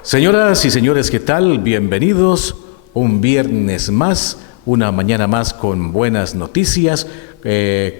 Señoras y señores, ¿qué tal? Bienvenidos un viernes más, una mañana más con buenas noticias,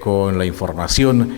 con la información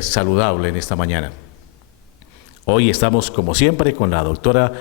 saludable en esta mañana. Hoy estamos, como siempre, con la doctora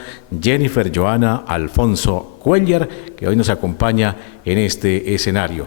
Jennifer Joana Alfonso Cuellar, que hoy nos acompaña en este escenario.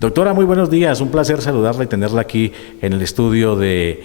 Doctora, muy buenos días, un placer saludarla y tenerla aquí en el estudio de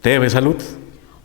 TV Salud.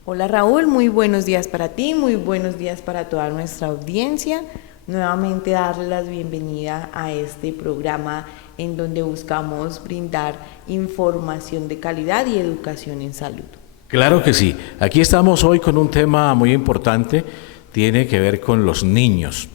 Hola Raúl, muy buenos días para ti, muy buenos días para toda nuestra audiencia. Nuevamente darle la bienvenida a este programa en donde buscamos brindar información de calidad y educación en salud. Claro que sí. Aquí estamos hoy con un tema muy importante, tiene que ver con los niños.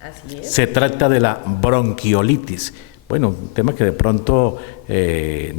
Así es. Se trata de la bronquiolitis. Bueno, un tema que de pronto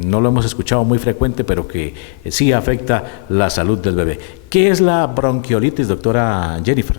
no lo hemos escuchado muy frecuente, pero que sí afecta la salud del bebé. ¿Qué es la bronquiolitis, doctora Jennifer?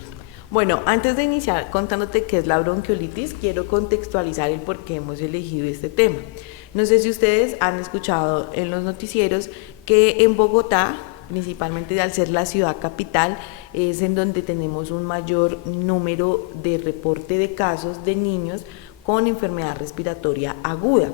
Bueno, antes de iniciar contándote qué es la bronquiolitis, quiero contextualizar el por qué hemos elegido este tema. No sé si ustedes han escuchado en los noticieros que en Bogotá, principalmente al ser la ciudad capital, es en donde tenemos un mayor número de reporte de casos de niños con enfermedad respiratoria aguda.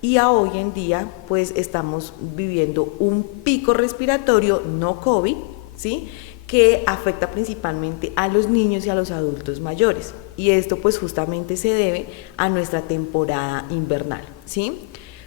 Y hoy en día, pues estamos viviendo un pico respiratorio no COVID, ¿sí?, que afecta principalmente a los niños y a los adultos mayores. Y esto pues justamente se debe a nuestra temporada invernal, ¿sí?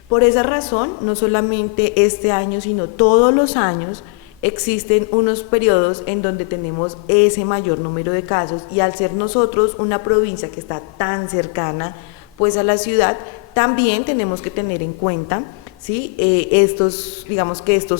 Por esa razón, no solamente este año, sino todos los años, existen unos periodos en donde tenemos ese mayor número de casos, y al ser nosotros una provincia que está tan cercana pues a la ciudad, también tenemos que tener en cuenta, ¿sí?, estos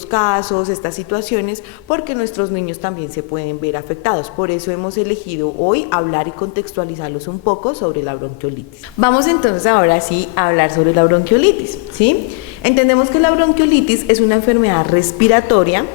casos, estas situaciones, porque nuestros niños también se pueden ver afectados. Por eso hemos elegido hoy hablar y contextualizarlos un poco sobre la bronquiolitis. Vamos entonces ahora sí a hablar sobre la bronquiolitis, ¿sí? Entendemos que la bronquiolitis es una enfermedad respiratoria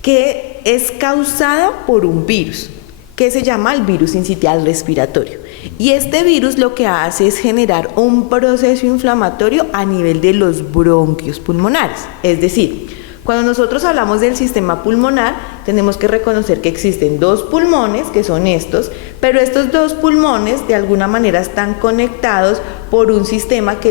que es causada por un virus, que se llama el virus sincitial respiratorio. Y este virus lo que hace es generar un proceso inflamatorio a nivel de los bronquios pulmonares. Es decir, cuando nosotros hablamos del sistema pulmonar, tenemos que reconocer que existen dos pulmones, que son estos, pero estos dos pulmones de alguna manera están conectados por un sistema que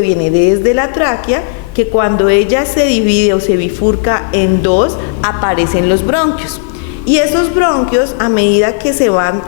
viene desde la tráquea, que cuando ella se divide o se bifurca en dos, aparecen los bronquios. Y esos bronquios, a medida que se van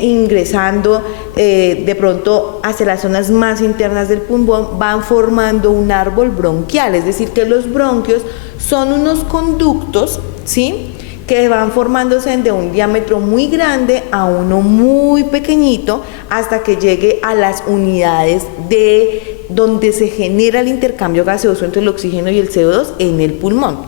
ingresando de pronto hacia las zonas más internas del pulmón, van formando un árbol bronquial, es decir, que los bronquios son unos conductos, ¿sí?, que van formándose de un diámetro muy grande a uno muy pequeñito, hasta que llegue a las unidades de donde se genera el intercambio gaseoso entre el oxígeno y el CO2 en el pulmón.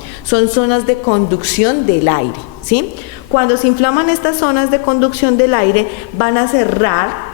Son zonas de conducción del aire, ¿sí? Cuando se inflaman estas zonas de conducción del aire, van a cerrar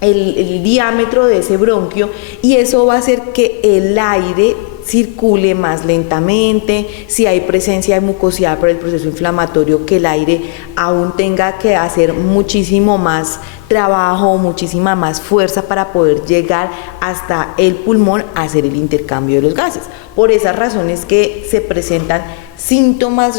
el diámetro de ese bronquio, y eso va a hacer que el aire circule más lentamente. Si hay presencia de mucosidad por el proceso inflamatorio, que el aire aún tenga que hacer muchísimo más trabajo, muchísima más fuerza para poder llegar hasta el pulmón a hacer el intercambio de los gases. Por esas razones que se presentan síntomas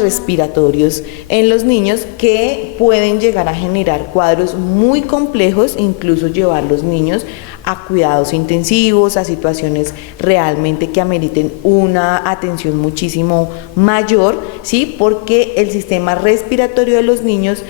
respiratorios en los niños que pueden llegar a generar cuadros muy complejos, incluso llevar a los niños a cuidados intensivos, a situaciones realmente que ameriten una atención muchísimo mayor, ¿sí?, porque el sistema respiratorio de los niños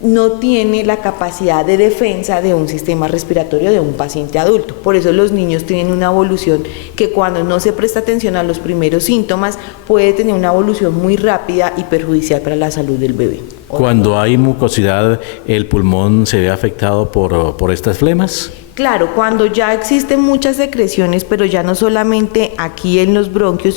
no tiene la capacidad de defensa de un sistema respiratorio de un paciente adulto. Por eso los niños tienen una evolución que, cuando no se presta atención a los primeros síntomas, puede tener una evolución muy rápida y perjudicial para la salud del bebé. Cuando hay mucosidad, ¿el pulmón se ve afectado por estas flemas? Claro, cuando ya existen muchas secreciones, pero ya no solamente aquí en los bronquios,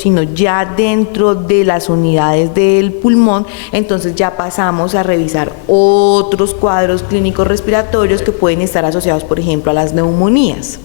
sino ya dentro de las unidades del pulmón, entonces ya pasamos a revisar otros cuadros clínicos respiratorios que pueden estar asociados, por ejemplo, a las neumonías,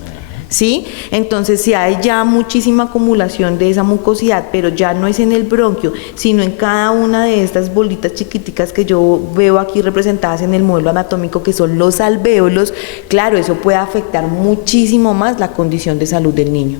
¿sí? Entonces, si hay ya muchísima acumulación de esa mucosidad, pero ya no es en el bronquio, sino en cada una de estas bolitas chiquiticas que yo veo aquí representadas en el modelo anatómico, que son los alvéolos, claro, eso puede afectar muchísimo más la condición de salud del niño.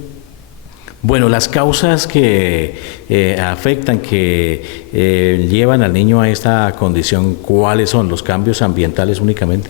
Bueno, las causas que afectan, que llevan al niño a esta condición, ¿cuáles son? ¿Los cambios ambientales únicamente?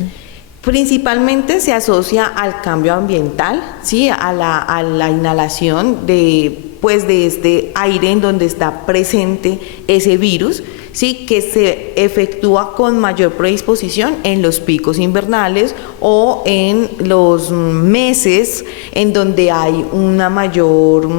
Principalmente se asocia al cambio ambiental, ¿sí? A la inhalación de este aire en donde está presente ese virus, ¿sí? Que se efectúa con mayor predisposición en los picos invernales o en los meses en donde hay una mayor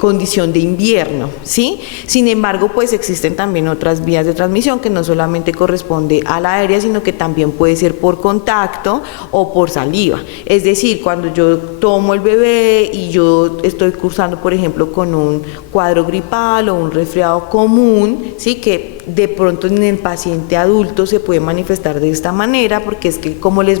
condición de invierno, ¿sí? Sin embargo, pues existen también otras vías de transmisión que no solamente corresponde a la aérea, sino que también puede ser por contacto o por saliva. Es decir, cuando yo tomo el bebé y yo estoy cursando, por ejemplo, con un cuadro gripal o un resfriado común, ¿sí? Que de pronto en el paciente adulto se puede manifestar de esta manera, porque es que, como les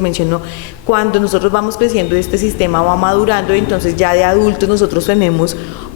menciono, cuando nosotros vamos creciendo, este sistema va madurando, entonces ya de adultos nosotros tenemos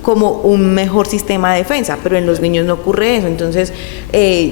como un mejor sistema de defensa, pero en los niños no ocurre eso. Entonces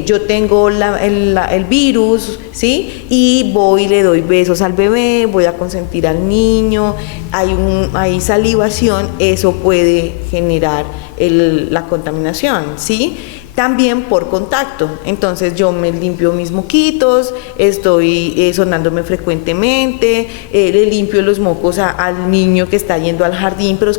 yo tengo el virus, ¿sí? Y voy y le doy besos al bebé, voy a consentir al niño, hay salivación, eso puede generar la contaminación, ¿sí? También por contacto, entonces yo me limpio mis moquitos, estoy sonándome frecuentemente, le limpio los mocos al niño que está yendo al jardín, pero es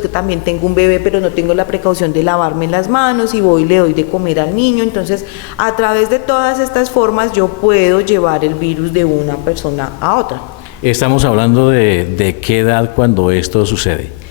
que también tengo un bebé, pero no tengo la precaución de lavarme las manos y voy y le doy de comer al niño. Entonces, a través de todas estas formas yo puedo llevar el virus de una persona a otra. Estamos hablando de qué edad cuando esto sucede.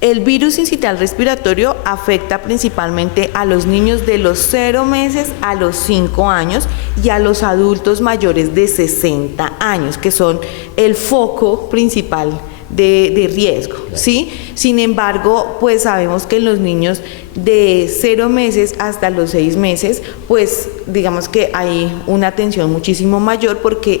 El virus sincitial respiratorio afecta principalmente a los niños de los 0 meses a los 5 años y a los adultos mayores de 60 años, que son el foco principal de riesgo, ¿sí? Sin embargo, pues sabemos que en los niños de 0 meses hasta los 6 meses, pues digamos que hay una atención muchísimo mayor, porque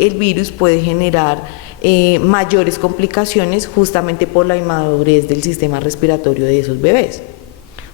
el virus puede generar mayores complicaciones justamente por la inmadurez del sistema respiratorio de esos bebés.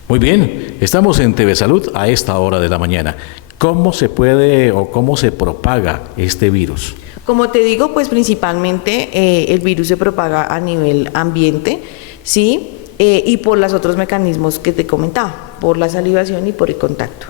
Muy bien, estamos en TV Salud a esta hora de la mañana. ¿Cómo se puede o cómo se propaga este virus? Como te digo, pues principalmente el virus se propaga a nivel ambiente, ¿sí? Y por los otros mecanismos que te comentaba, por la salivación y por el contacto.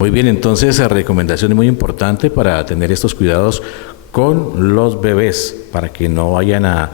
Muy bien, entonces la recomendación es muy importante para tener estos cuidados con los bebés, para que no vayan a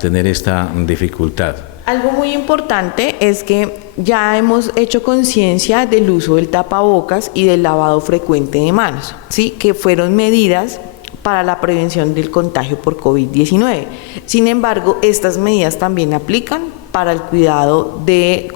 tener esta dificultad. Algo muy importante es que ya hemos hecho conciencia del uso del tapabocas y del lavado frecuente de manos, ¿sí? Que fueron medidas para la prevención del contagio por COVID-19. Sin embargo, estas medidas también aplican para el cuidado de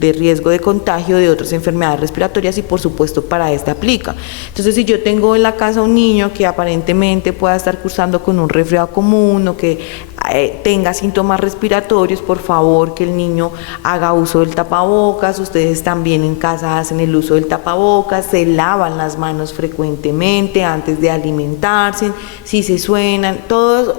riesgo de contagio de otras enfermedades respiratorias, y por supuesto para esta aplica. Entonces, si yo tengo en la casa un niño que aparentemente pueda estar cursando con un resfriado común o que tenga síntomas respiratorios, por favor que el niño haga uso del tapabocas. Ustedes también en casa hacen el uso del tapabocas, se lavan las manos frecuentemente antes de alimentarse, si se suenan, todos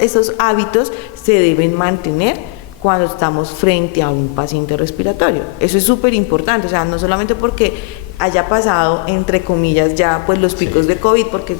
esos hábitos se deben mantener cuando estamos frente a un paciente respiratorio. Eso es súper importante, o sea, no solamente porque haya pasado, entre comillas, ya pues los picos de COVID, porque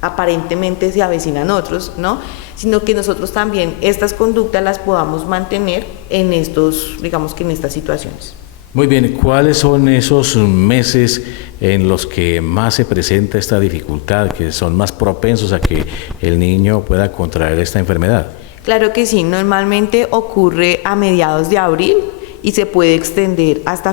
aparentemente se avecinan otros, ¿no? Sino que nosotros también estas conductas las podamos mantener en estas situaciones. Muy bien, ¿cuáles son esos meses en los que más se presenta esta dificultad, que son más propensos a que el niño pueda contraer esta enfermedad? Claro que sí, normalmente ocurre a mediados de abril y se puede extender hasta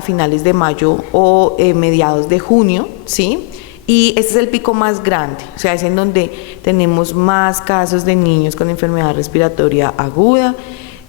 finales de mayo o mediados de junio, ¿sí? Y este es el pico más grande, o sea, es en donde tenemos más casos de niños con enfermedad respiratoria aguda,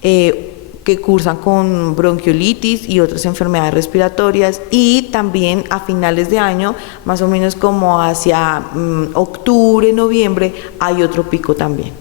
que cursan con bronquiolitis y otras enfermedades respiratorias, y también a finales de año, más o menos como hacia octubre, noviembre, hay otro pico también.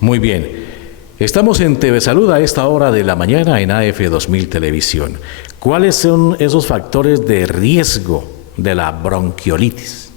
Muy bien. Estamos en TV Salud a esta hora de la mañana en AF 2000 Televisión. ¿Cuáles son esos factores de riesgo de la bronquiolitis?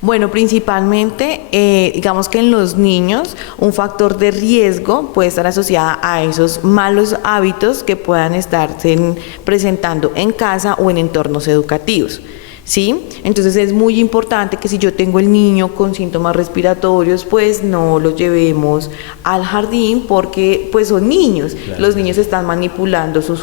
Bueno, principalmente, digamos que en los niños un factor de riesgo puede estar asociado a esos malos hábitos que puedan estarse presentando en casa o en entornos educativos. ¿sí? Entonces es muy importante que si yo tengo el niño con síntomas respiratorios, pues no lo llevemos al jardín porque pues son niños. Claro. Los niños están manipulando sus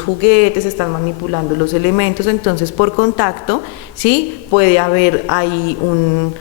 juguetes, están manipulando los elementos, entonces por contacto, ¿sí? Puede haber ahí un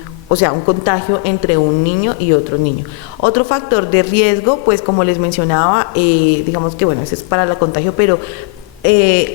contagio entre un niño y otro niño. Otro factor de riesgo, pues como les mencionaba, digamos que bueno, ese es para el contagio, pero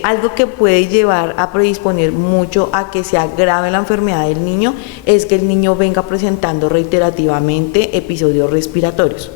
algo que puede llevar a predisponer mucho a que se agrave la enfermedad del niño es que el niño venga presentando reiterativamente episodios respiratorios,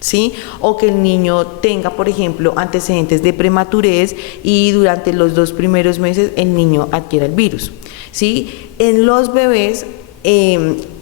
¿sí? O que el niño tenga, por ejemplo, antecedentes de prematurez y durante los 2 primeros meses el niño adquiera el virus, ¿sí? En los bebés,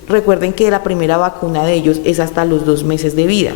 recuerden que la primera vacuna de ellos es hasta los 2 meses de vida.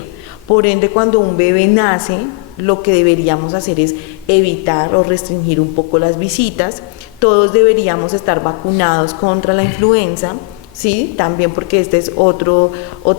Por ende, cuando un bebé nace, lo que deberíamos hacer es evitar o restringir un poco las visitas. Todos deberíamos estar vacunados contra la influenza, ¿sí? También porque este es otro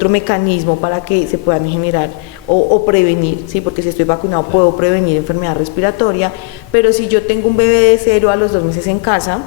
mecanismo para que se puedan generar o prevenir, ¿sí? Porque si estoy vacunado puedo prevenir enfermedad respiratoria, pero si yo tengo un bebé de 0 a los 2 meses en casa,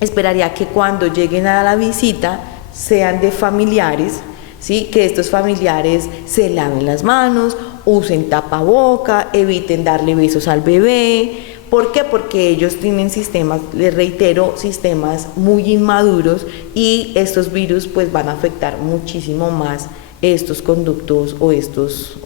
esperaría que cuando lleguen a la visita sean de familiares, ¿sí? Que estos familiares se laven las manos, usen tapaboca, eviten darle besos al bebé. ¿Por qué? Porque ellos tienen sistemas, les reitero, sistemas muy inmaduros y estos virus pues van a afectar muchísimo más estos conductos o estos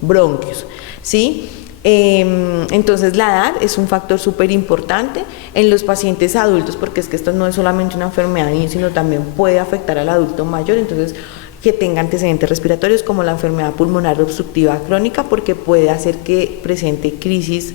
bronquios, ¿sí? Entonces la edad es un factor súper importante en los pacientes adultos, porque es que esto no es solamente una enfermedad de niños, sino también puede afectar al adulto mayor, entonces que tenga antecedentes respiratorios como la enfermedad pulmonar obstructiva crónica, porque puede hacer que presente crisis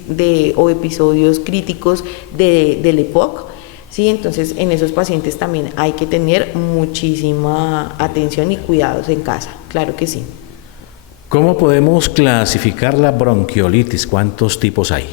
o episodios críticos del EPOC, ¿sí? Entonces en esos pacientes también hay que tener muchísima atención y cuidados en casa, claro que sí. ¿Cómo podemos clasificar la bronquiolitis? ¿Cuántos tipos hay?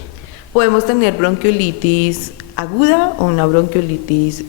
Podemos tener bronquiolitis aguda o una bronquiolitis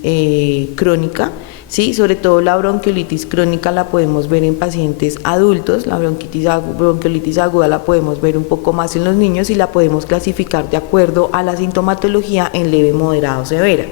crónica, ¿sí? Sobre todo la bronquiolitis crónica la podemos ver en pacientes adultos, la bronquiolitis aguda la podemos ver un poco más en los niños y la podemos clasificar de acuerdo a la sintomatología en leve, moderado, severa.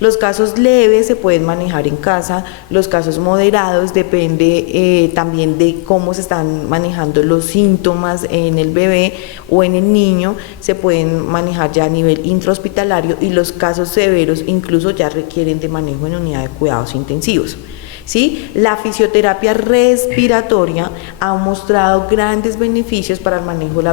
Los casos leves se pueden manejar en casa, los casos moderados depende también de cómo se están manejando los síntomas en el bebé o en el niño, se pueden manejar ya a nivel intrahospitalario y los casos severos incluso ya requieren de manejo en unidad de cuidados intensivos. ¿Sí? La fisioterapia respiratoria ha mostrado grandes beneficios para el manejo de la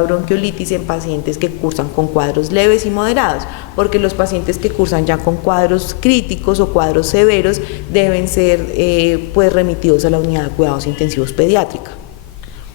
bronquiolitis en pacientes que cursan con cuadros leves y moderados, porque los pacientes que cursan ya con cuadros críticos o cuadros severos deben ser pues remitidos a la unidad de cuidados intensivos pediátrica.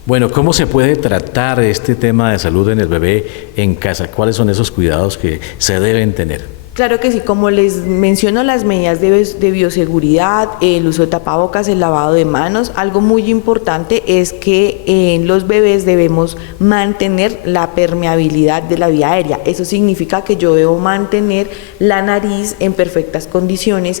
Bueno, ¿cómo se puede tratar este tema de salud en el bebé en casa? ¿Cuáles son esos cuidados que se deben tener? Claro que sí, como les menciono, las medidas de bioseguridad, el uso de tapabocas, el lavado de manos. Algo muy importante es que en los bebés debemos mantener la permeabilidad de la vía aérea. Eso significa que yo debo mantener la nariz en perfectas condiciones,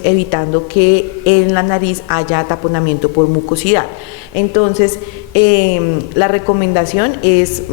evitando que en la nariz haya taponamiento por mucosidad. Entonces, la recomendación es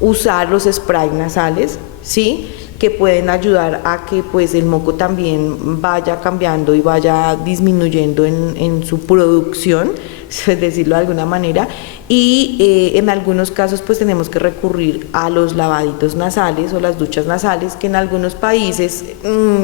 usar los sprays nasales, ¿sí?, que pueden ayudar a que pues el moco también vaya cambiando y vaya disminuyendo en su producción, es decirlo de alguna manera, y en algunos casos pues tenemos que recurrir a los lavaditos nasales o las duchas nasales, que en algunos países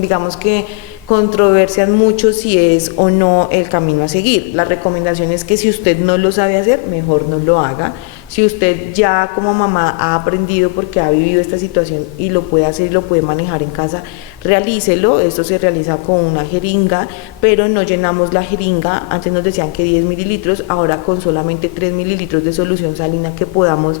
digamos que controversian mucho si es o no el camino a seguir. La recomendación es que si usted no lo sabe hacer, mejor no lo haga. Si usted ya como mamá ha aprendido porque ha vivido esta situación y lo puede hacer y lo puede manejar en casa, realícelo. Esto se realiza con una jeringa, pero no llenamos la jeringa. Antes nos decían que 10 mililitros, ahora con solamente 3 mililitros de solución salina que podamos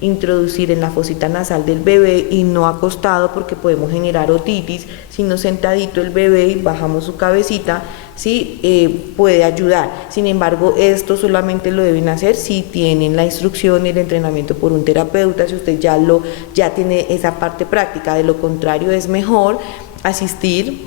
introducir en la fosita nasal del bebé y no acostado, porque podemos generar otitis, sino sentadito el bebé y bajamos su cabecita, ¿sí? Puede ayudar. Sin embargo, esto solamente lo deben hacer si tienen la instrucción y el entrenamiento por un terapeuta, si usted ya tiene esa parte práctica. De lo contrario, es mejor asistir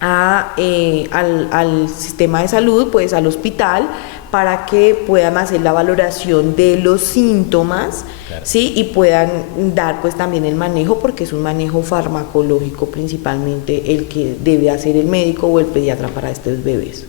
al sistema de salud, pues al hospital, para que puedan hacer la valoración de los síntomas, claro, ¿sí? Y puedan dar pues también el manejo, porque es un manejo farmacológico principalmente el que debe hacer el médico o el pediatra para estos bebés.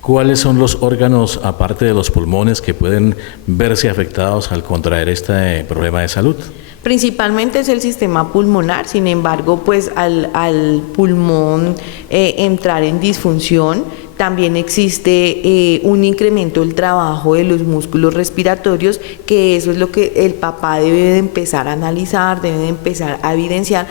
¿Cuáles son los órganos, aparte de los pulmones, que pueden verse afectados al contraer este problema de salud? Principalmente es el sistema pulmonar, sin embargo, pues al pulmón entrar en disfunción, también existe un incremento del trabajo de los músculos respiratorios, que eso es lo que el papá debe de empezar a analizar, debe de empezar a evidenciar,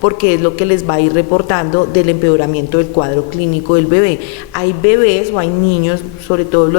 porque es lo que les va a ir reportando del empeoramiento del cuadro clínico del bebé. Hay bebés o hay niños, sobre todo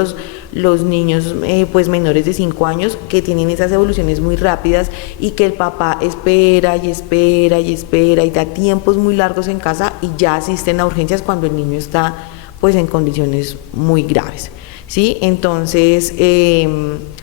los niños pues menores de 5 años, que tienen esas evoluciones muy rápidas y que el papá espera y espera y espera y da tiempos muy largos en casa y ya asisten a urgencias cuando el niño está pues en condiciones muy graves, ¿sí? Entonces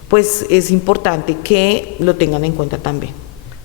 pues es importante que lo tengan en cuenta también.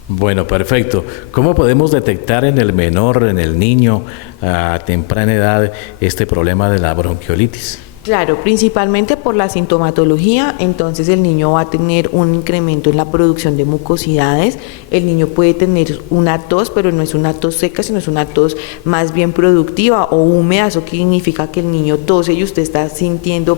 Bueno, perfecto. ¿Cómo podemos detectar en el menor, en el niño a temprana edad este problema de la bronquiolitis? Claro, principalmente por la sintomatología, entonces el niño va a tener un incremento en la producción de mucosidades, el niño puede tener una tos, pero no es una tos seca, sino es una tos más bien productiva o húmeda, eso significa que el niño tose y usted está sintiendo,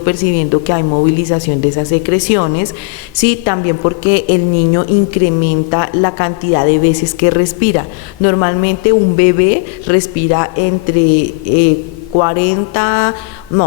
percibiendo que hay movilización de esas secreciones, sí, también porque el niño incrementa la cantidad de veces que respira. Normalmente un bebé respira entre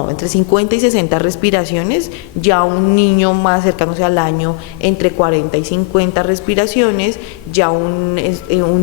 entre 50 y 60 respiraciones, ya un niño más cercano al año entre 40 y 50 respiraciones, ya un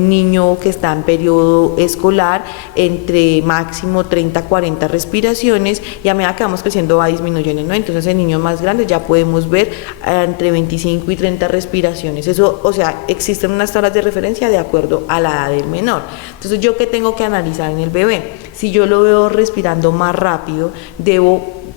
niño que está en periodo escolar entre máximo 30 a 40 respiraciones, y a medida que vamos creciendo va disminuyendo, ¿no? Entonces en niños más grandes ya podemos ver entre 25 y 30 respiraciones, eso, o sea, existen unas tablas de referencia de acuerdo a la edad del menor. Entonces, ¿yo qué tengo que analizar en el bebé? Si yo lo veo respirando más rápido,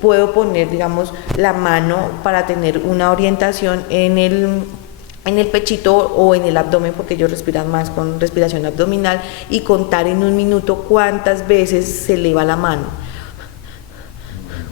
puedo poner, digamos, la mano para tener una orientación en el pechito o en el abdomen, porque ellos respiran más con respiración abdominal, y contar en un minuto cuántas veces se eleva la mano.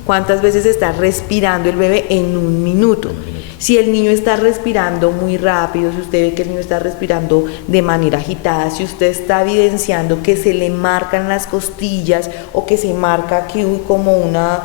¿Cuántas veces está respirando el bebé en un minuto? Si el niño está respirando muy rápido, si usted ve que el niño está respirando de manera agitada, si usted está evidenciando que se le marcan las costillas o que se marca aquí como una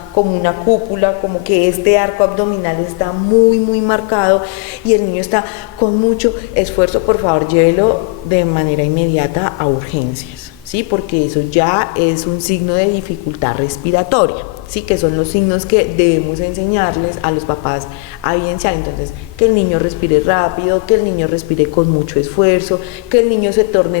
cúpula, como que este arco abdominal está muy marcado y el niño está con mucho esfuerzo, por favor llévelo de manera inmediata a urgencias, ¿sí? Porque eso ya es un signo de dificultad respiratoria, ¿sí? Que son los signos que debemos enseñarles a los papás a evidenciar. Entonces, que el niño respire rápido, que el niño respire con mucho esfuerzo, que el niño se torne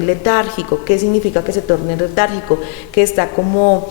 letárgico. ¿Qué significa que se torne letárgico? Que está como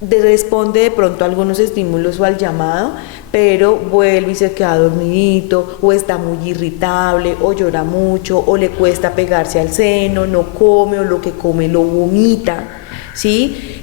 responde de pronto a algunos estímulos o al llamado, pero vuelve y se queda dormidito, o está muy irritable, o llora mucho, o le cuesta pegarse al seno, no come, o lo que come lo vomita, ¿sí?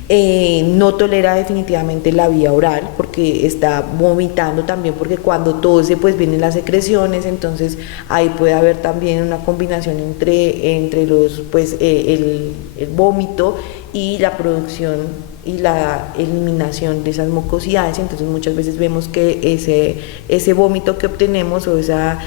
No tolera definitivamente la vía oral porque está vomitando también, porque cuando tose pues vienen las secreciones, entonces ahí puede haber también una combinación entre los pues el vómito y la producción y la eliminación de esas mucosidades. Entonces muchas veces vemos que ese vómito que obtenemos o esa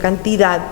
cantidad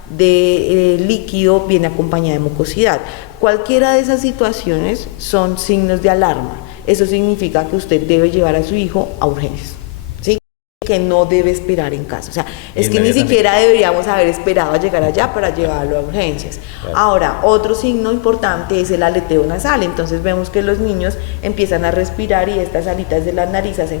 de líquido viene acompañada de mucosidad. Cualquiera de esas situaciones son signos de alarma. Eso significa que usted debe llevar a su hijo a urgencias, ¿sí? Que no debe esperar en casa. O sea, es que ni siquiera deberíamos haber esperado a llegar allá para llevarlo a urgencias. Claro. Ahora, otro signo importante es el aleteo nasal. Entonces vemos que los niños empiezan a respirar y estas alitas de la nariz hacen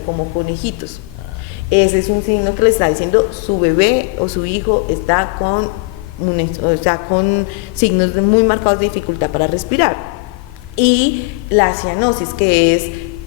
como conejitos. Ese es un signo que le está diciendo su bebé o su hijo está con signos muy marcados de dificultad para respirar. Y la cianosis, que es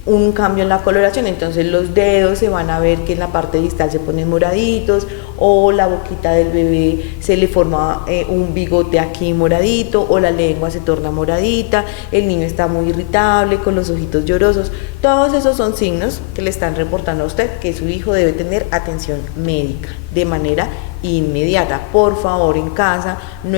un cambio en la coloración, entonces los dedos se van a ver que en la parte distal se ponen moraditos, o la boquita del bebé se le forma un bigote aquí moradito, o la lengua se torna moradita, el niño está muy irritable, con los ojitos llorosos. Todos esos son signos que le están reportando a usted que su hijo debe tener atención médica de manera inmediata. Por favor, en casa no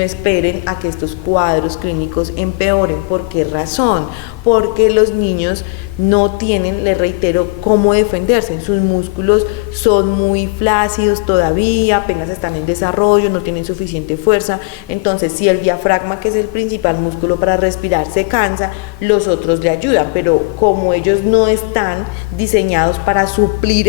esperen a que estos cuadros clínicos empeoren. ¿Por qué razón? Porque los niños no tienen, les reitero, cómo defenderse. Sus músculos son muy flácidos todavía, apenas están en desarrollo, no tienen suficiente fuerza. Entonces, si el diafragma, que es el principal músculo para respirar, se cansa, los otros le ayudan, pero como ellos no están diseñados para suplir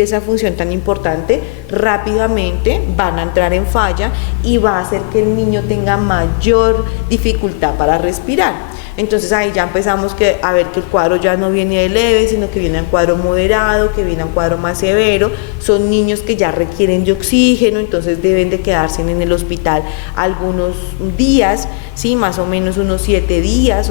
esa función tan importante, rápidamente van a entrar en falla y va a hacer que el niño tenga mayor dificultad para respirar. Entonces ahí ya empezamos a ver que el cuadro ya no viene de leve, sino que viene a un cuadro moderado, que viene a un cuadro más severo. Son niños que ya requieren de oxígeno, entonces deben de quedarse en el hospital algunos días, ¿sí? Más o menos unos 7 días,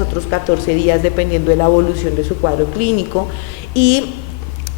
otros 14 días, dependiendo de la evolución de su cuadro clínico. Y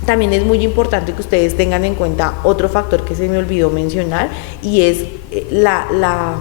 también es muy importante que ustedes tengan en cuenta otro factor que se me olvidó mencionar, y es la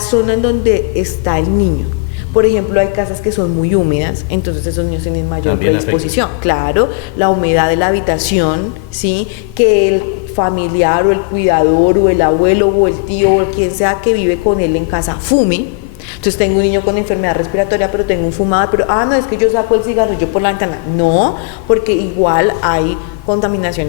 zona en donde está el niño. Por ejemplo, hay casas que son muy húmedas, entonces esos niños tienen mayor predisposición. Claro, la humedad de la habitación, ¿sí? Que el familiar o el cuidador o el abuelo o el tío o quien sea que vive con él en casa fume. Entonces tengo un niño con enfermedad respiratoria, pero tengo un fumador, pero no, es que yo saco el cigarrillo por la ventana. No, porque igual hay contaminación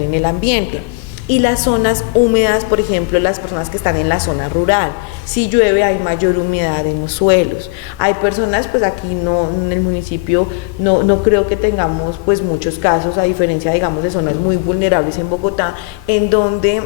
en el ambiente. Y las zonas húmedas, por ejemplo, las personas que están en la zona rural, si llueve hay mayor humedad en los suelos. Hay personas, pues aquí no, en el municipio no creo que tengamos pues muchos casos, a diferencia, digamos, de zonas muy vulnerables en Bogotá, en donde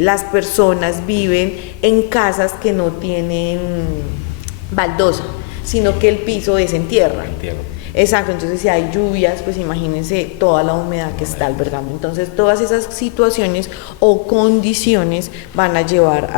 las personas viven en casas que no tienen baldosa, sino que el piso es en tierra. Exacto, entonces si hay lluvias, pues imagínense toda la humedad que está albergando. Entonces todas esas situaciones o condiciones van a llevar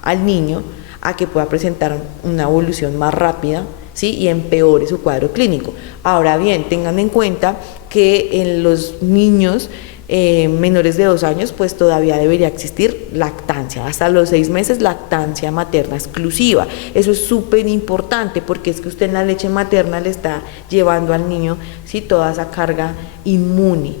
al niño a que pueda presentar una evolución más rápida, ¿sí? Y empeore su cuadro clínico. Ahora bien, tengan en cuenta que en los niños menores de 2 años, pues todavía debería existir lactancia, hasta los 6 meses lactancia materna exclusiva. Eso es súper importante, porque es que usted en la leche materna le está llevando al niño, ¿sí? Toda esa carga inmune,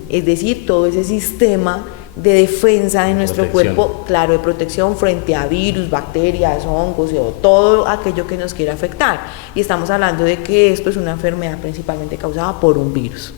es decir, todo ese sistema de defensa de nuestro cuerpo, claro, de protección frente a virus, bacterias, hongos o todo aquello que nos quiera afectar. Y estamos hablando de que esto es una enfermedad principalmente causada por un virus.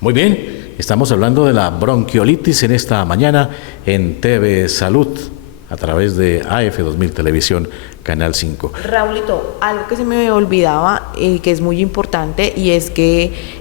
Muy bien, estamos hablando de la bronquiolitis en esta mañana en TV Salud, a través de AF2000 Televisión, Canal 5. Raulito, algo que se me olvidaba, que es muy importante, y es que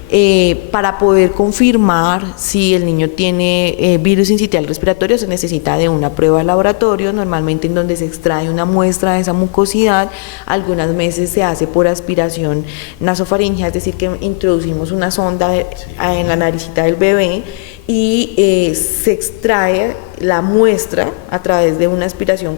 para poder confirmar si el niño tiene virus sincitial respiratorio se necesita de una prueba de laboratorio, normalmente en donde se extrae una muestra de esa mucosidad. Algunas veces se hace por aspiración nasofaringea, es decir, que introducimos una sonda en la naricita del bebé y se extrae la muestra a través de una aspiración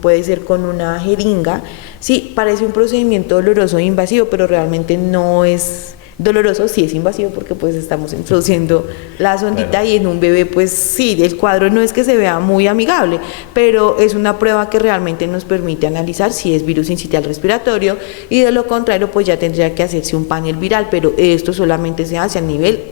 puede ser con una jeringa. Sí, parece un procedimiento doloroso e invasivo, pero realmente no es doloroso, sí es invasivo, porque pues estamos introduciendo la sondita, claro. Y en un bebé pues sí, el cuadro no es que se vea muy amigable, pero es una prueba que realmente nos permite analizar si es virus sincitial respiratorio, y de lo contrario pues ya tendría que hacerse un panel viral, pero esto solamente se hace a nivel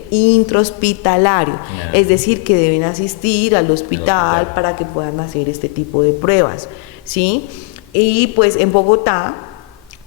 intrahospitalario, es decir, que deben asistir al hospital para que puedan hacer este tipo de pruebas, ¿sí? Y pues en Bogotá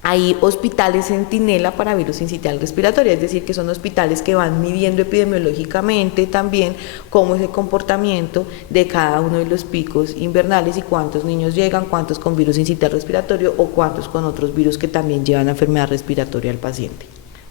hay hospitales centinela para virus sincitial respiratorio, es decir, que son hospitales que van midiendo epidemiológicamente también cómo es el comportamiento de cada uno de los picos invernales y cuántos niños llegan, cuántos con virus sincitial respiratorio o cuántos con otros virus que también llevan enfermedad respiratoria al paciente.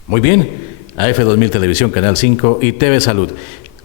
Muy bien, AF2000 Televisión, Canal 5 y TV Salud.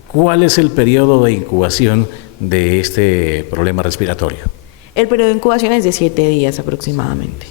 ¿Cuál es el periodo de incubación de este problema respiratorio? El periodo de incubación es de 7 días aproximadamente.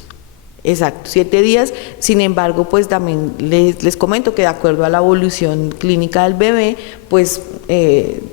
Exacto, 7 días. Sin embargo, pues también les comento que de acuerdo a la evolución clínica del bebé, pues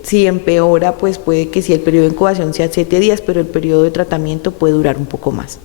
si empeora, pues puede que sí el periodo de incubación sea 7 días, pero el periodo de tratamiento puede durar un poco más.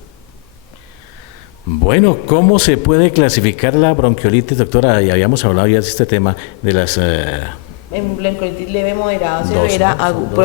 Bueno, ¿cómo se puede clasificar la bronquiolitis, doctora? Ya habíamos hablado ya de este tema de las... En bronquiolitis leve, moderada, severa,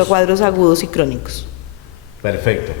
cuadros agudos y crónicos. Perfecto.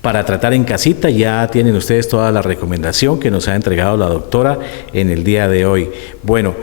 Para tratar en casita ya tienen ustedes toda la recomendación que nos ha entregado la doctora en el día de hoy. Bueno,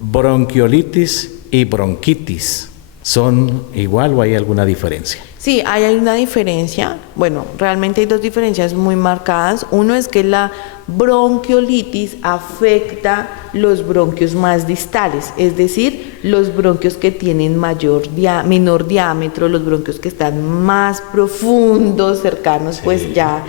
bronquiolitis y bronquitis ¿Son igual o hay alguna diferencia? Sí, hay una diferencia. Bueno, realmente hay dos diferencias muy marcadas. Uno es que la bronquiolitis afecta los bronquios más distales, es decir, los bronquios que tienen menor diámetro, los bronquios que están más profundos, cercanos pues ya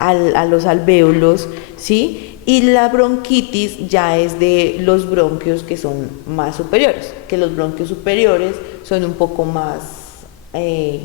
a los alvéolos, ¿sí? Y la bronquitis ya es de los bronquios que son más superiores, que los bronquios superiores son un poco más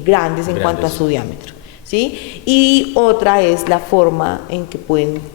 grandes en cuanto a su diámetro, ¿sí? Y otra es la forma en que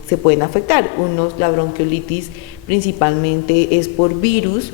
se pueden afectar. La bronquiolitis principalmente es por virus,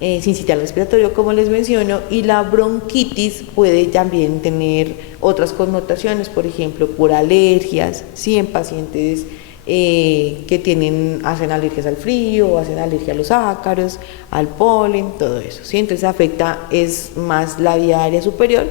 sincitial respiratorio, como les menciono, y la bronquitis puede también tener otras connotaciones, por ejemplo, por alergias, ¿sí? En pacientes que hacen alergias al frío, o hacen alergia a los ácaros, al polen, todo eso, ¿sí? Entonces afecta es más la vía aérea superior,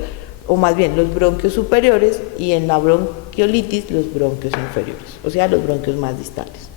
o más bien los bronquios superiores, y en la bronquiolitis los bronquios inferiores, o sea, los bronquios más distales.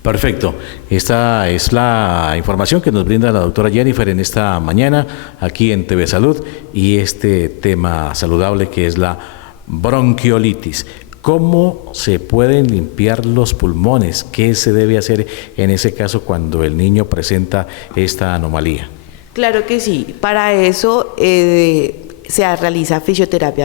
Perfecto. Esta es la información que nos brinda la doctora Jennifer en esta mañana aquí en TV Salud, y este tema saludable que es la bronquiolitis. ¿Cómo se pueden limpiar los pulmones? ¿Qué se debe hacer en ese caso cuando el niño presenta esta anomalía? Claro que sí. Para eso se realiza fisioterapia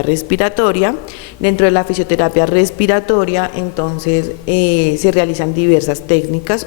respiratoria. Dentro de la fisioterapia respiratoria, entonces, se realizan diversas técnicas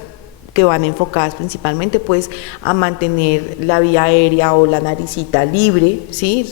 que van enfocadas principalmente pues a mantener la vía aérea o la naricita libre, ¿sí?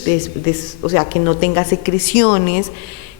O sea, que no tenga secreciones,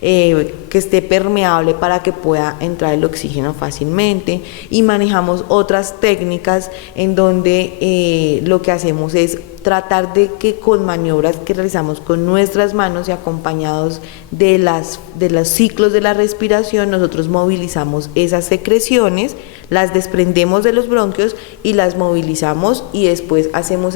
que esté permeable para que pueda entrar el oxígeno fácilmente, y manejamos otras técnicas en donde lo que hacemos es tratar de que con maniobras que realizamos con nuestras manos y acompañados de los ciclos de la respiración, nosotros movilizamos esas secreciones, las desprendemos de los bronquios y las movilizamos, y después hacemos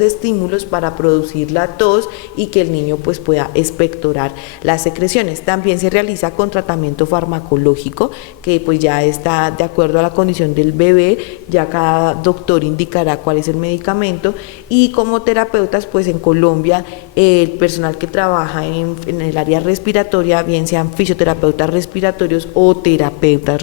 estímulos para producir la tos y que el niño pues pueda expectorar las secreciones. También se realiza con tratamiento farmacológico, que pues ya está de acuerdo a la condición del bebé, ya cada doctor indicará cuál es el medicamento, y como terapeutas pues en Colombia el personal que trabaja en el área respiratoria, bien sean fisioterapeutas respiratorios o terapeutas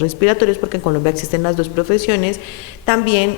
respiratorios, porque en Colombia existen las dos profesiones, también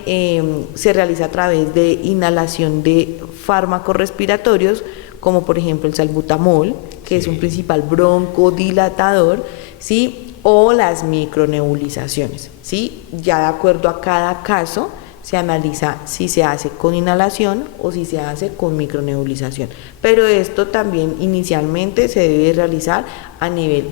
se realiza a través de inhalación de fármacos respiratorios, como por ejemplo el salbutamol, que es un principal broncodilatador, ¿sí? O las micronebulizaciones, ¿sí? Ya de acuerdo a cada caso se analiza si se hace con inhalación o si se hace con micronebulización. Pero esto también inicialmente se debe realizar a nivel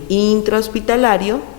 intrahospitalario,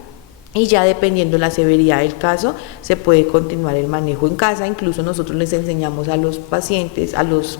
y ya dependiendo la severidad del caso se puede continuar el manejo en casa. Incluso nosotros les enseñamos a los pacientes, a los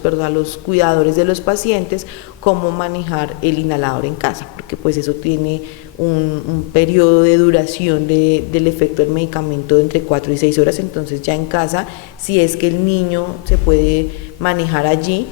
cuidadores de los pacientes, cómo manejar el inhalador en casa, porque pues eso tiene un periodo de duración del efecto del medicamento de entre 4 y 6 horas, entonces ya en casa, si es que el niño se puede manejar allí,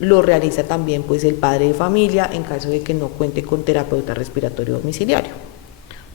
lo realiza también pues el padre de familia en caso de que no cuente con terapeuta respiratorio domiciliario.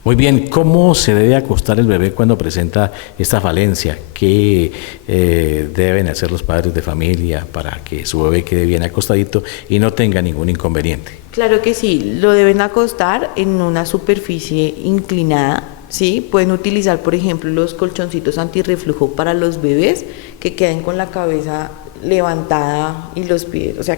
Muy bien, ¿cómo se debe acostar el bebé cuando presenta esta falencia? ¿Qué deben hacer los padres de familia para que su bebé quede bien acostadito y no tenga ningún inconveniente? Claro que sí, lo deben acostar en una superficie inclinada, ¿sí? Pueden utilizar, por ejemplo, los colchoncitos antirreflujo para los bebés, que queden con la cabeza levantada y los pies, o sea,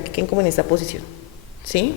que queden como en esta posición, ¿sí?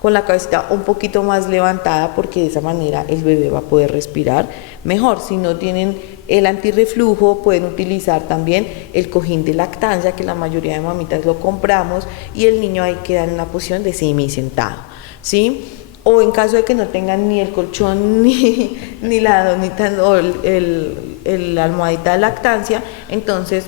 Con la cabeza un poquito más levantada, porque de esa manera el bebé va a poder respirar mejor. Si no tienen el antirreflujo, pueden utilizar también el cojín de lactancia, que la mayoría de mamitas lo compramos, y el niño ahí queda en una posición de semisentado, ¿sí? O en caso de que no tengan ni el colchón ni la donita o la almohadita de lactancia, entonces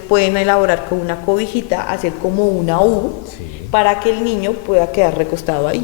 pueden elaborar con una cobijita, hacer como una U, sí, para que el niño pueda quedar recostado ahí.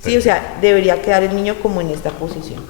Sí, o sea, debería quedar el niño como en esta posición.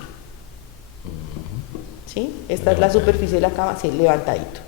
¿Sí? Esta es la superficie de la cama, sí, levantadito.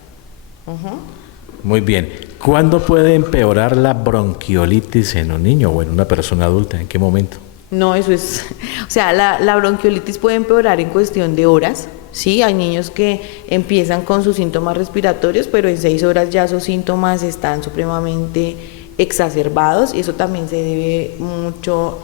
Muy bien. ¿Cuándo puede empeorar la bronquiolitis en un niño o en una persona adulta? ¿En qué momento? No, eso es, o sea, la bronquiolitis puede empeorar en cuestión de horas, ¿sí? Hay niños que empiezan con sus síntomas respiratorios, pero en 6 horas ya sus síntomas están supremamente exacerbados, y eso también se debe mucho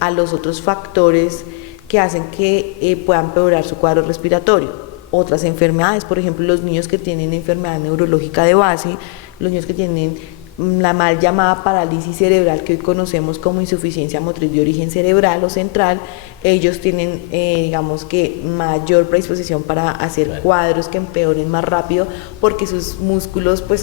a los otros factores que hacen que puedan empeorar su cuadro respiratorio. Otras enfermedades, por ejemplo, los niños que tienen enfermedad neurológica de base, los niños que tienen la mal llamada parálisis cerebral, que hoy conocemos como insuficiencia motriz de origen cerebral o central, ellos tienen, digamos que, mayor predisposición para hacer cuadros que empeoren más rápido, porque sus músculos pues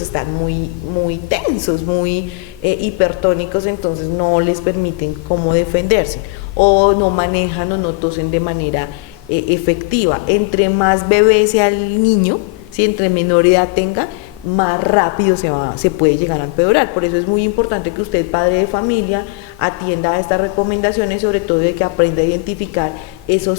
están muy tensos, muy hipertónicos, entonces no les permiten cómo defenderse, o no manejan o no tosen de manera efectiva. Entre más bebé sea el niño, si entre menor edad tenga, más rápido se puede llegar a empeorar. Por eso es muy importante que usted, padre de familia, atienda a estas recomendaciones, sobre todo de que aprenda a identificar esos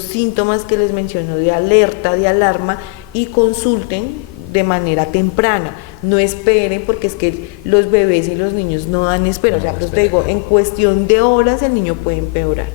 síntomas que les menciono de alerta, de alarma, y consulten de manera temprana. No esperen, porque es que los bebés y los niños no dan espera. O sea, pues te digo, en cuestión de horas el niño puede empeorar.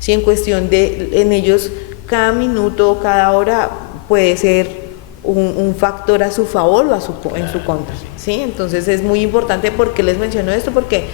Si en cuestión en ellos cada minuto o cada hora puede ser un factor a su favor o en su contra, ¿sí? Entonces es muy importante. ¿Por qué les menciono esto? Porque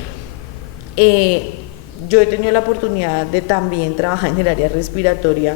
yo he tenido la oportunidad de también trabajar en el área respiratoria,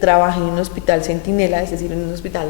trabajé en un hospital Centinela, es decir, en un hospital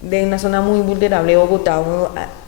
de una zona muy vulnerable de Bogotá,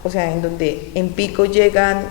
o sea, en donde en pico llegan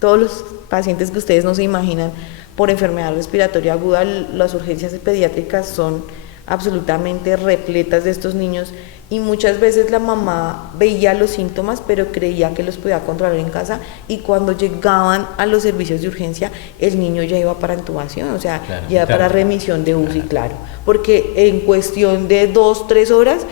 todos los pacientes que ustedes no se imaginan por enfermedad respiratoria aguda. Las urgencias pediátricas son absolutamente repletas de estos niños, y muchas veces la mamá veía los síntomas pero creía que los podía controlar en casa, y cuando llegaban a los servicios de urgencia el niño ya iba para intubación, o sea, ya para remisión de UCI, claro, porque en cuestión de 2-3 horas,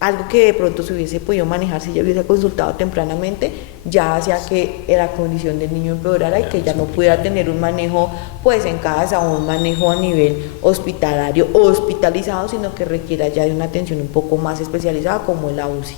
algo que de pronto se hubiese podido manejar si ya hubiese consultado tempranamente, ya hacía que la condición del niño empeorara y que ya no pudiera tener un manejo pues en casa, o un manejo a nivel hospitalario o hospitalizado, sino que requiera ya de una atención un poco más especializada como la UCI,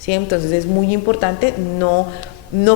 ¿sí? Entonces es muy importante, no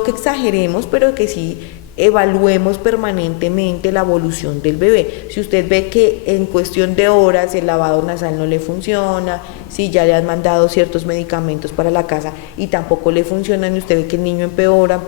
que exageremos, pero que sí evaluemos permanentemente la evolución del bebé. Si usted ve que en cuestión de horas el lavado nasal no le funciona, si ya le han mandado ciertos medicamentos para la casa y tampoco le funcionan, y usted ve que el niño empeora,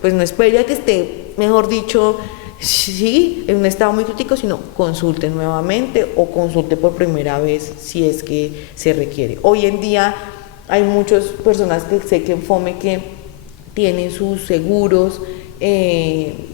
pues no espere a que esté, mejor dicho, sí, en un estado muy crítico, sino consulte nuevamente o consulte por primera vez si es que se requiere. Hoy en día hay muchas personas que sé que en FOME que tienen sus seguros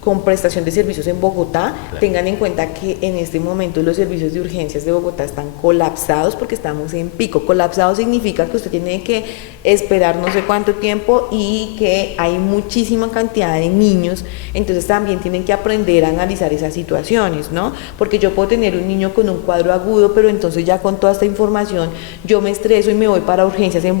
con prestación de servicios en Bogotá. Claro. Tengan en cuenta que en este momento los servicios de urgencias de Bogotá están colapsados porque estamos en pico. Colapsado significa que usted tiene que esperar no sé cuánto tiempo y que hay muchísima cantidad de niños, entonces también tienen que aprender a analizar esas situaciones, ¿no? Porque yo puedo tener un niño con un cuadro agudo, pero entonces ya con toda esta información yo me estreso y me voy para urgencias en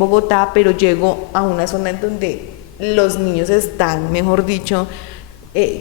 Bogotá, pero llego a una zona en donde los niños están, mejor dicho,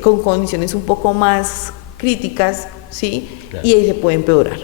con condiciones un poco más críticas, ¿sí? Claro. Y ahí se puede empeorar,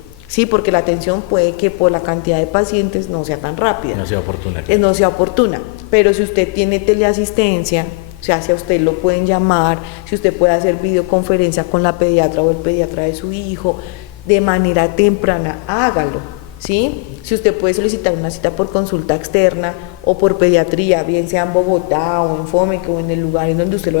¿sí? Porque la atención puede que por la cantidad de pacientes no sea tan rápida. No sea oportuna. No sea oportuna. Pero si usted tiene teleasistencia, o sea, si a usted lo pueden llamar, si usted puede hacer videoconferencia con la pediatra o el pediatra de su hijo, de manera temprana, hágalo, ¿sí? Si usted puede solicitar una cita por consulta externa o por pediatría, bien sea en Bogotá o en FOME o en el lugar en donde usted lo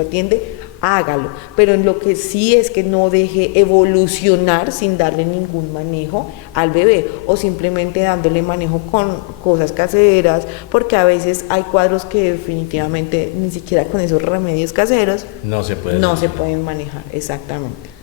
atiende, hágalo. Pero en lo que sí es que no deje evolucionar sin darle ningún manejo al bebé, o simplemente dándole manejo con cosas caseras, porque a veces hay cuadros que definitivamente ni siquiera con esos remedios caseros no se pueden manejar. Exactamente.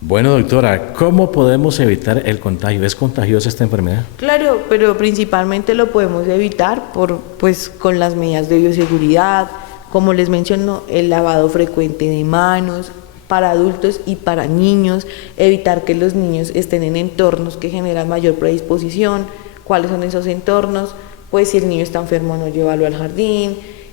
Bueno, doctora, ¿cómo podemos evitar el contagio? ¿Es contagiosa esta enfermedad? Claro, pero principalmente lo podemos evitar pues con las medidas de bioseguridad, como les menciono, el lavado frecuente de manos para adultos y para niños, evitar que los niños estén en entornos que generan mayor predisposición. ¿Cuáles son esos entornos? Pues si el niño está enfermo, no llevarlo al jardín,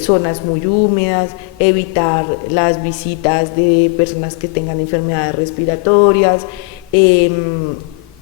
zonas muy húmedas, evitar las visitas de personas que tengan enfermedades respiratorias,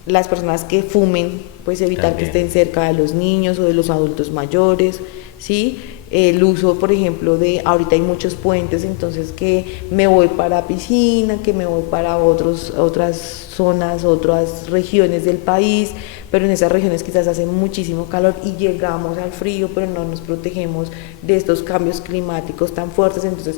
las personas que fumen, pues evitar también que estén cerca de los niños o de los adultos mayores, ¿sí? el uso, por ejemplo, ahorita hay muchos puentes, entonces que me voy para piscina, que me voy para otras zonas, otras regiones del país, pero en esas regiones quizás hace muchísimo calor y llegamos al frío, pero no nos protegemos de estos cambios climáticos tan fuertes. Entonces,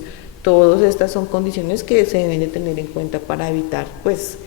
todas estas son condiciones que se deben de tener en cuenta para evitar, pues,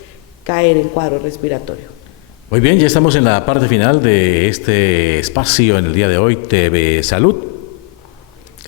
caer en cuadro respiratorio. Muy bien, ya estamos en la parte final de este espacio en el día de hoy, TV Salud,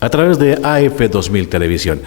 a través de AF2000 Televisión.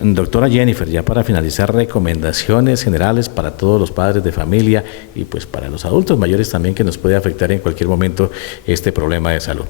Doctora Jennifer, ya para finalizar, recomendaciones generales para todos los padres de familia y pues para los adultos mayores también, que nos puede afectar en cualquier momento este problema de salud.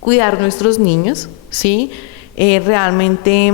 Cuidar nuestros niños, ¿sí? Realmente,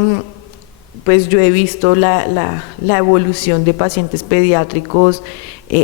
pues yo he visto la evolución de pacientes pediátricos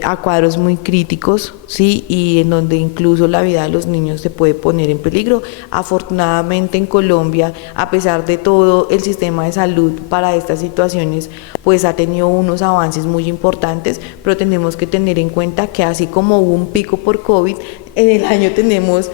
a cuadros muy críticos, ¿sí? Y en donde incluso la vida de los niños se puede poner en peligro. Afortunadamente en Colombia, a pesar de todo, el sistema de salud para estas situaciones pues ha tenido unos avances muy importantes, pero tenemos que tener en cuenta que así como hubo un pico por COVID, en el año tenemos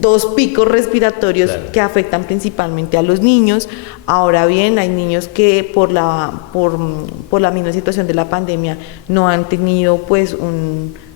2 picos respiratorios, claro, que afectan principalmente a los niños. Ahora bien, hay niños que por la misma situación de la pandemia no han tenido pues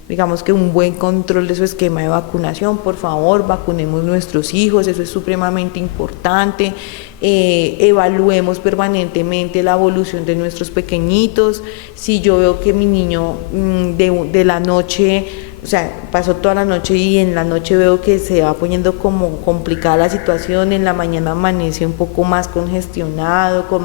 digamos que un buen control de su esquema de vacunación. Por favor, vacunemos nuestros hijos, eso es supremamente importante. Evaluemos permanentemente la evolución de nuestros pequeñitos. Si yo veo que mi niño de la noche, o sea, pasó toda la noche y en la noche veo que se va poniendo como complicada la situación, en la mañana amanece un poco más congestionado, con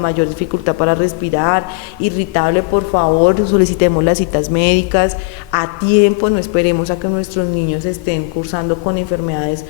mayor dificultad para respirar, irritable, por favor, solicitemos las citas médicas a tiempo, no esperemos a que nuestros niños estén cursando con enfermedades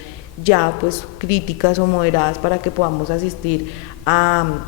ya pues críticas o moderadas para que podamos asistir al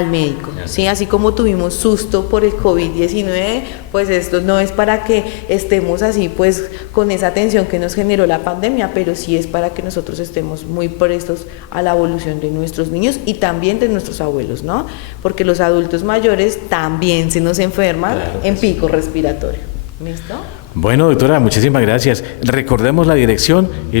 médico, ¿sí? Así como tuvimos susto por el COVID-19, pues esto no es para que estemos así pues con esa tensión que nos generó la pandemia, pero sí es para que nosotros estemos muy prestos a la evolución de nuestros niños y también de nuestros abuelos, ¿no? Porque los adultos mayores también se nos enferman, claro, en pico respiratorio. ¿Listo? Bueno, doctora, muchísimas gracias. Recordemos la dirección y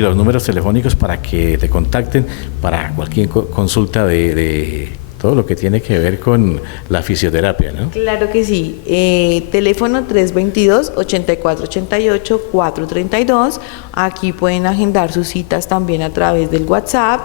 los números telefónicos para que te contacten para cualquier consulta de todo lo que tiene que ver con la fisioterapia, ¿no? Claro que sí. Teléfono 322-8488-432. Aquí pueden agendar sus citas también a través del WhatsApp.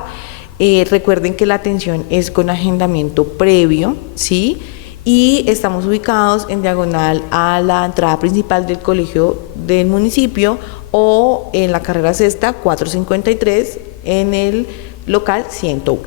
Recuerden que la atención es con agendamiento previo, ¿sí? Y estamos ubicados en diagonal a la entrada principal del colegio del municipio o en la carrera sexta 453 en el local 101.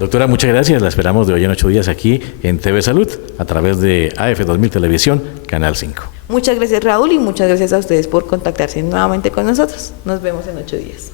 Doctora, muchas gracias. La esperamos de hoy en 8 días aquí en TV Salud a través de AF2000 Televisión, Canal 5. Muchas gracias, Raúl, y muchas gracias a ustedes por contactarse nuevamente con nosotros. Nos vemos en 8 días.